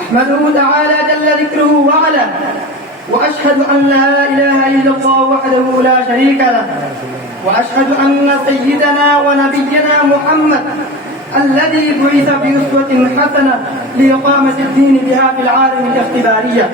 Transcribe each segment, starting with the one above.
أحمده تعالى جل ذكره وعلا، وأشهد أن لا إله إلا الله وحده لا شريك له، وأشهد أن سيدنا ونبينا محمد الذي بعث بأسوة حسنة لإقامة الدين بها في العالم الاختبارية.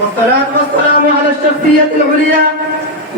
والصلاة والسلام على الشخصية العليا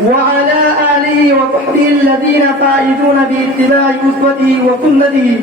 وعلى آله وصحبه الذين فائزون باتباع أسوته وسنته،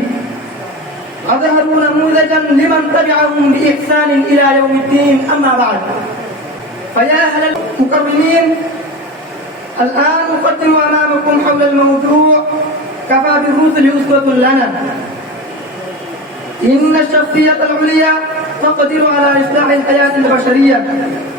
أظهروا نموذجا لمن تبعهم بإحسان إلى يوم الدين. أما بعد، فيا أهل المكرمين، الآن أقدم أمامكم حول الموضوع كفى بالرسل أسوة لنا. إن الشخصية العليا تقدر على إصلاح الحياة البشرية،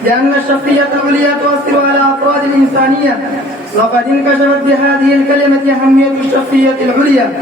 لأن الشخصية العليا تؤثر على أفراد الإنسانية. لقد انكشفت بهذه الكلمة أهمية الشخصية العليا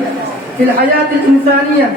في الحياة الإنسانية.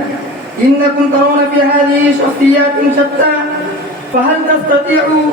إنكم ترون في هذه شخصيات شتى، فهل تستطيعوا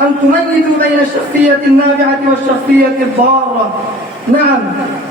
أن تميزوا بين الشخصية النافعة والشخصية الضارة؟ نعم،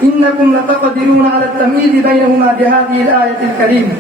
إنكم لتقدرون على التمييز بينهما بهذه الآية الكريمة.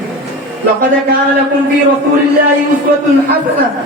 لقد كان لكم في رسول الله أسوة حسنة،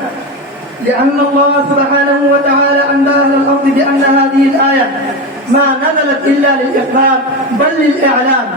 لأن الله سبحانه وتعالى أنبأ أهل الأرض بأن هذه الآية ما نزلت إلا للإخبار بل للإعلام.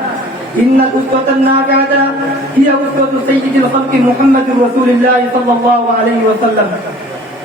إن الأسوة النافعة هي أسوة سيد الخلق محمد رسول الله صلى الله عليه وسلم،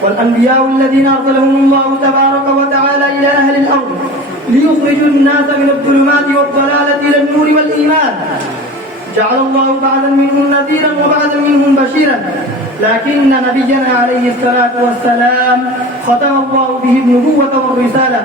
والأنبياء الذين أرسلهم الله تبارك وتعالى إلى أهل الأرض ليخرجوا الناس من الظلمات والضلالة إلى النور والإيمان. جعل الله بعضا منهم نذيرا وبعضا منهم بشيرا، لكن نبينا عليه الصلاة والسلام ختم الله به النبوة والرسالة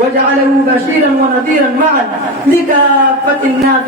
وجعله بشيرا ونذيرا معا لكافة الناس.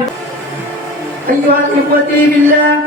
أيها الإخوة بالله،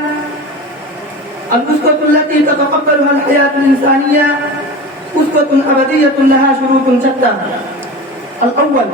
الأسوة التي تتقبلها الحياة الإنسانية أسوة أبدية لها شروط شتى. الأول،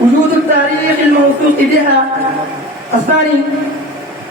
وجود التاريخ الموثوق بها. الثاني،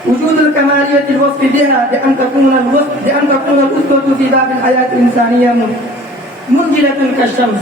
وجود الكمالية الوصف بها بأن تكون الأسوة في باب الحياة الإنسانية منجلة كالشمس.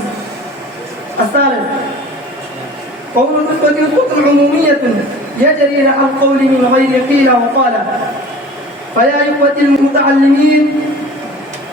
الثالث، قول الأسوة أسوة عمومية يجري على القول من غير قيل وقال. فيا إخوة المتعلمين،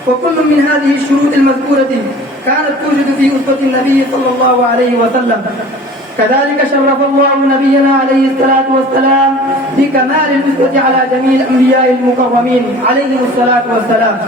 وكل من هذه الشروط المذكورة كانت توجد في أسوة النبي صلى الله عليه وسلم. كذلك شرف الله نبينا عليه الصلاة والسلام بكمال الأسوة على جميع الأنبياء المكرمين عليهم الصلاة والسلام.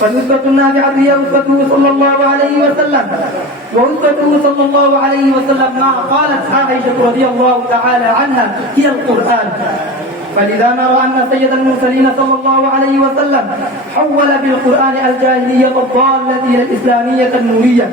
فالأسوة النافعة هي أسوته صلى الله عليه وسلم، وأسوته صلى الله عليه وسلم ما قالت عائشة رضي الله تعالى عنها هي القرآن. فلذا نرى أن سيد المرسلين صلى الله عليه وسلم حول بالقرآن الجاهلية الضالة إلى الإسلامية النورية،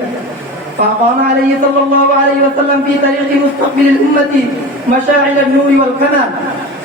فأقام عليه صلى الله عليه وسلم في طريق مستقبل الأمة مشاعل النور والكمال،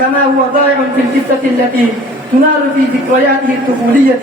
كما هو ضائع في القصة التي تنال في ذكرياته الطفولية.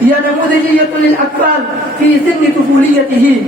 هي نموذجية للأطفال في سن طفوليته.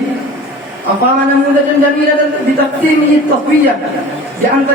أقام نموذجا جميلا بتقسيمه التصوية بأن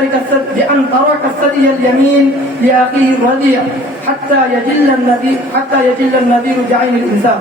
ترك الثدي اليمين لأخيه الرضيع حتى يجل النذير بعين الإنسان.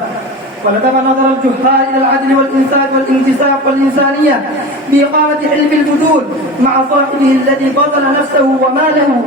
ولفت نظر الجهال إلى العدل والإنسان والانتساب والإنسانية بإقامة حلف الفضول مع صاحبه الذي بذل نفسه وماله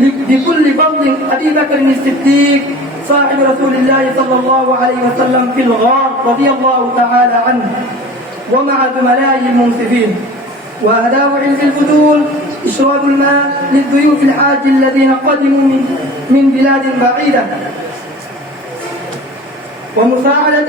بكل فضل أبي بكر الصديق صاحب رسول الله صلى الله عليه وسلم في الغار رضي الله تعالى عنه ومع زملائه المنصفين. وأهداف حلف الفضول إشراب الماء للضيوف الحاج الذين قدموا من بلاد بعيدة، ومساعدة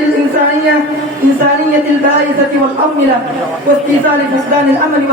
إنسانية البائسة والأرملة، واستئصال فقدان الأمل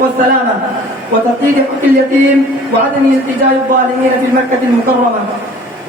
والسلامة، وتطبيق حق اليتيم، وعدم التجاء الظالمين في المكة المكرمة،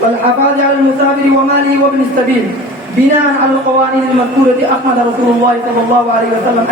والحفاظ على المسافر وماله وابن السبيل. بناء على القوانين المذكورة أحمد رسول الله صلى الله عليه وسلم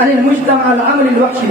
عن المجتمع العمل الوحشي،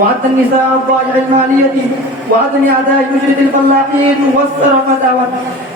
وعد النساء الضائع المالية، وعدم أداء أجرة الفلاحين والسرقة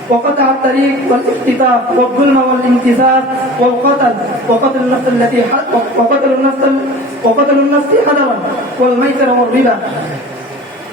وقطع الطريق والاختطاف والظلم والامتثال والقتل وقتل النفس حذرا والميسر والربا.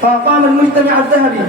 فأقام المجتمع الذهبي.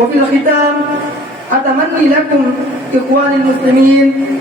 وفي الختام أتمنى لكم إخواني المسلمين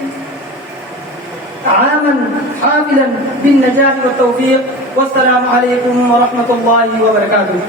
عاما حافلا بالنجاح والتوفيق، والسلام عليكم ورحمة الله وبركاته.